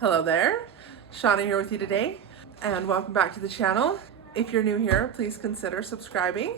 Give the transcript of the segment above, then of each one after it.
Hello there, Shauna here with you today, and welcome back to the channel. If you're new here, please consider subscribing.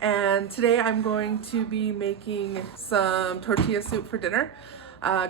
And today I'm going to be making some tortilla soup for dinner,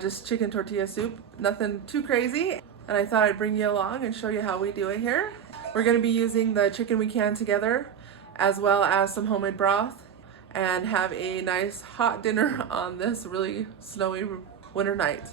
just chicken tortilla soup, nothing too crazy. And I thought I'd bring you along and show you how we do it here. We're going to be using the chicken we can together, as well as some homemade broth, and have a nice hot dinner on this really snowy winter night.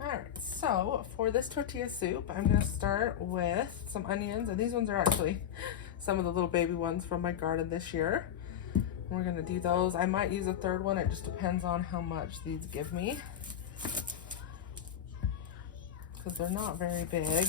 Alright, so for this tortilla soup, I'm going to start with some onions, and these ones are actually some of the little baby ones from my garden this year. We're going to do those. I might use a third one, it just depends on how much these give me, because they're not very big.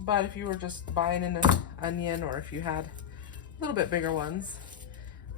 But if you were just buying an onion, or if you had a little bit bigger ones,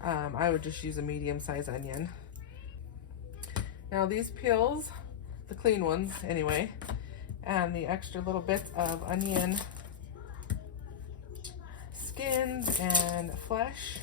I would just use a medium-sized onion. Now these peels, the clean ones anyway, and the extra little bits of onion skins and flesh,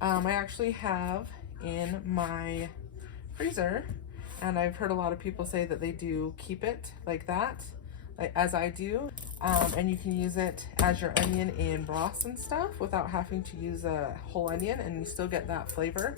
I actually have in my freezer, and I've heard a lot of people say that they do keep it like that, as I do, and you can use it as your onion in broths and stuff without having to use a whole onion, and you still get that flavor,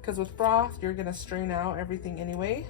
because with broth you're going to strain out everything anyway.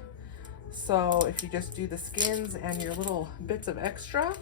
So if you just do the skins and your little bits of extra,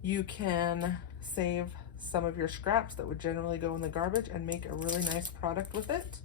you can save some of your scraps that would generally go in the garbage and make a really nice product with it.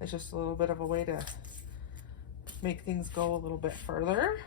It's just a little bit of a way to make things go a little bit further.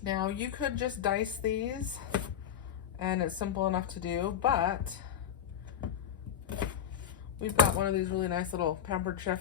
Now you could just dice these, and it's simple enough to do, but we've got one of these really nice little Pampered Chef,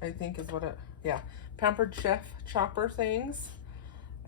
I think is what it, yeah, Pampered Chef chopper things,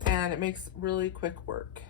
and it makes really quick work.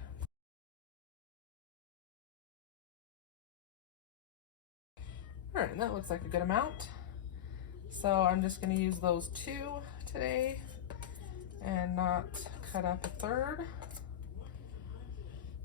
All right, that looks like a good amount. So I'm just going to use those two today and not cut up a third.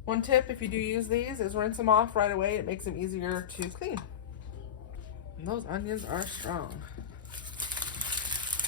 One tip, if you do use these, is rinse them off right away. It makes them easier to clean. And those onions are strong.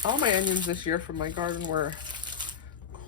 All my onions this year from my garden were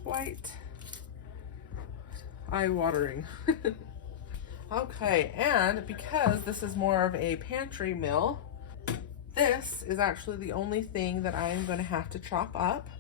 quite eye-watering. Okay, and because this is more of a pantry meal, this is actually the only thing that I am going to have to chop up,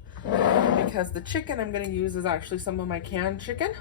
because the chicken I'm going to use is actually some of my canned chicken,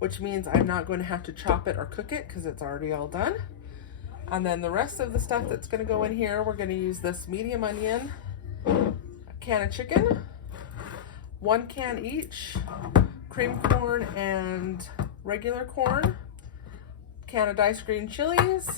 which means I'm not going to have to chop it or cook it because it's already all done. And then the rest of the stuff that's going to go in here, we're going to use this medium onion, can of chicken, 1 can each, cream corn and regular corn, can of diced green chilies,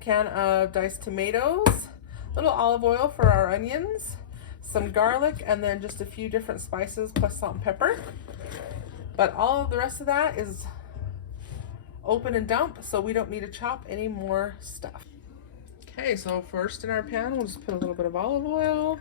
can of diced tomatoes, little olive oil for our onions, some garlic, and then just a few different spices plus salt and pepper. But all of the rest of that is open and dump, so we don't need to chop any more stuff. Okay, so first in our pan, we'll just put a little bit of olive oil.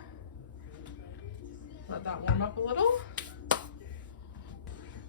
Let that warm up a little.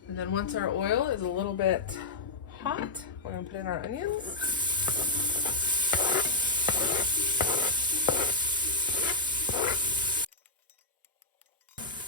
And then once our oil is a little bit hot, we're going to put in our onions.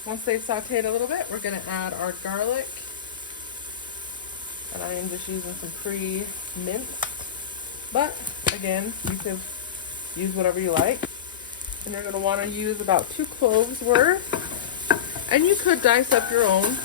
Once they've sauteed a little bit, we're going to add our garlic. And I am just using some pre-minced. But again, you can use whatever you like. And you're going to want to use about 2 cloves worth. And you could dice up your own,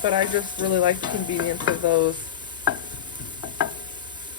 but I just really like the convenience of those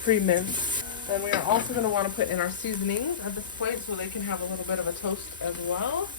pre-minced. Then we are also going to want to put in our seasonings at this point so they can have a little bit of a toast as well.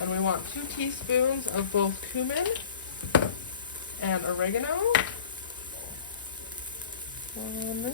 And we want 2 teaspoons of both cumin and oregano. 1,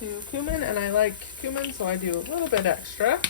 2 cumin, and I like cumin, so I do a little bit extra.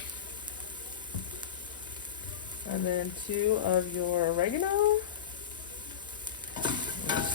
And then 2 of your oregano.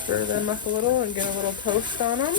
Stir them up a little and get a little toast on them.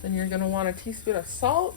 Then you're going to want a teaspoon of salt.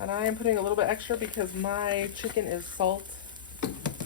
And I am putting a little bit extra because my chicken is salt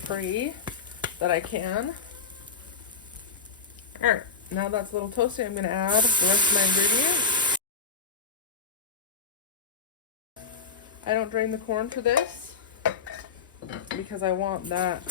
free that I can. Alright, now that's a little toasty, I'm going to add the rest of my ingredients. I don't drain the corn for this. because I want that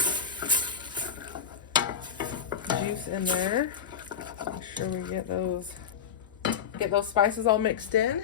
juice in there. Make sure we get those spices all mixed in.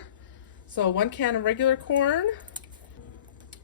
So 1 can of regular corn,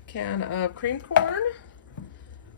can of cream corn,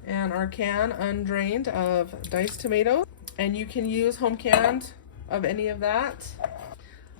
and our can undrained of diced tomatoes. And you can use home canned of any of that.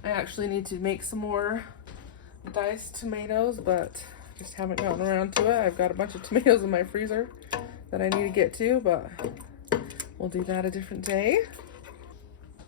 I actually need to make some more diced tomatoes, but just haven't gotten around to it. I've got a bunch of tomatoes in my freezer that I need to get to, but we'll do that a different day.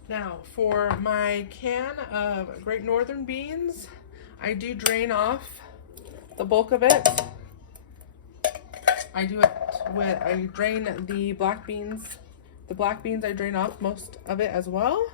Now for my can of Great Northern beans, I do drain off the bulk of it. I drain the black beans. The black beans, I drain off most of it as well.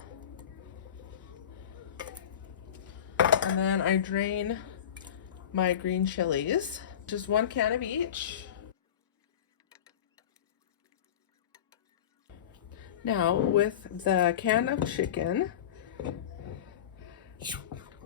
And then I drain my green chilies. Just 1 can of each. Now with the can of chicken,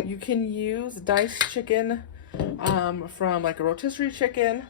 you can use diced chicken from like a rotisserie chicken.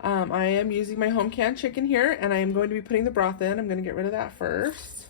I am using my home canned chicken here, and I am going to be putting the broth in. I'm going to get rid of that first,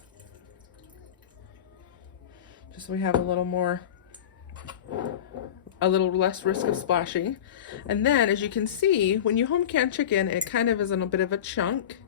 just so we have a little less risk of splashing. And then, as you can see, when you home can chicken, it kind of is in a bit of a chunk.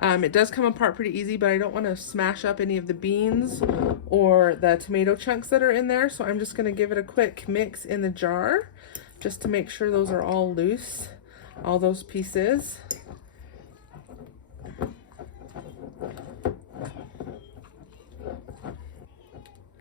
It does come apart pretty easy, but I don't want to smash up any of the beans or the tomato chunks that are in there. So I'm just going to give it a quick mix in the jar just to make sure those are all loose, all those pieces.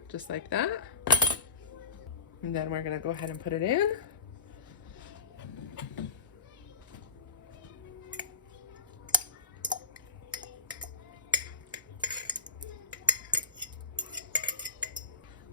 Just like that. And then we're going to go ahead and put it in.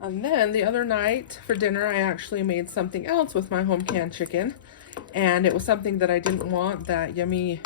And then the other night for dinner, I actually made something else with my home canned chicken. And it was something that I didn't want that yummy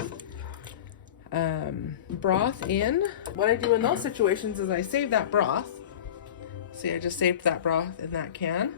broth in. What I do in those situations is I save that broth. See, I just saved that broth in that can.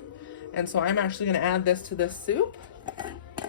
And so I'm actually going to add this to this soup,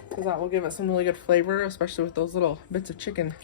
because that will give it some really good flavor, especially with those little bits of chicken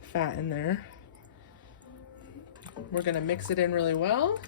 fat in there. We're going to mix it in really well.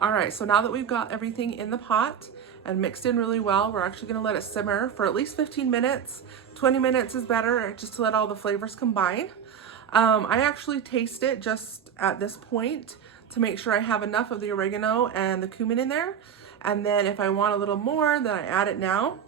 All right, so now that we've got everything in the pot and mixed in really well, we're actually gonna let it simmer for at least 15 minutes. 20 minutes is better, just to let all the flavors combine. I actually taste it just at this point to make sure I have enough of the oregano and the cumin in there. And then if I want a little more, then I add it now.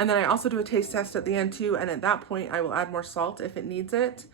And then I also do a taste test at the end too, and at that point I will add more salt if it needs it.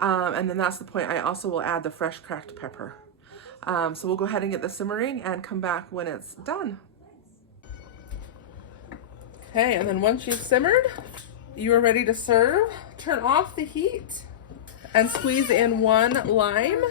And then that's the point I also will add the fresh cracked pepper. So we'll go ahead and get this simmering and come back when it's done. Okay, and then once you've simmered, you are ready to serve. Turn off the heat and squeeze in 1 lime.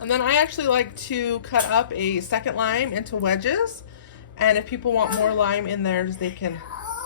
And then I actually like to cut up a second lime into wedges. And if people want more lime in theirs, they can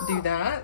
do that.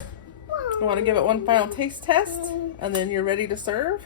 You want to give it one final taste test, and then you're ready to serve.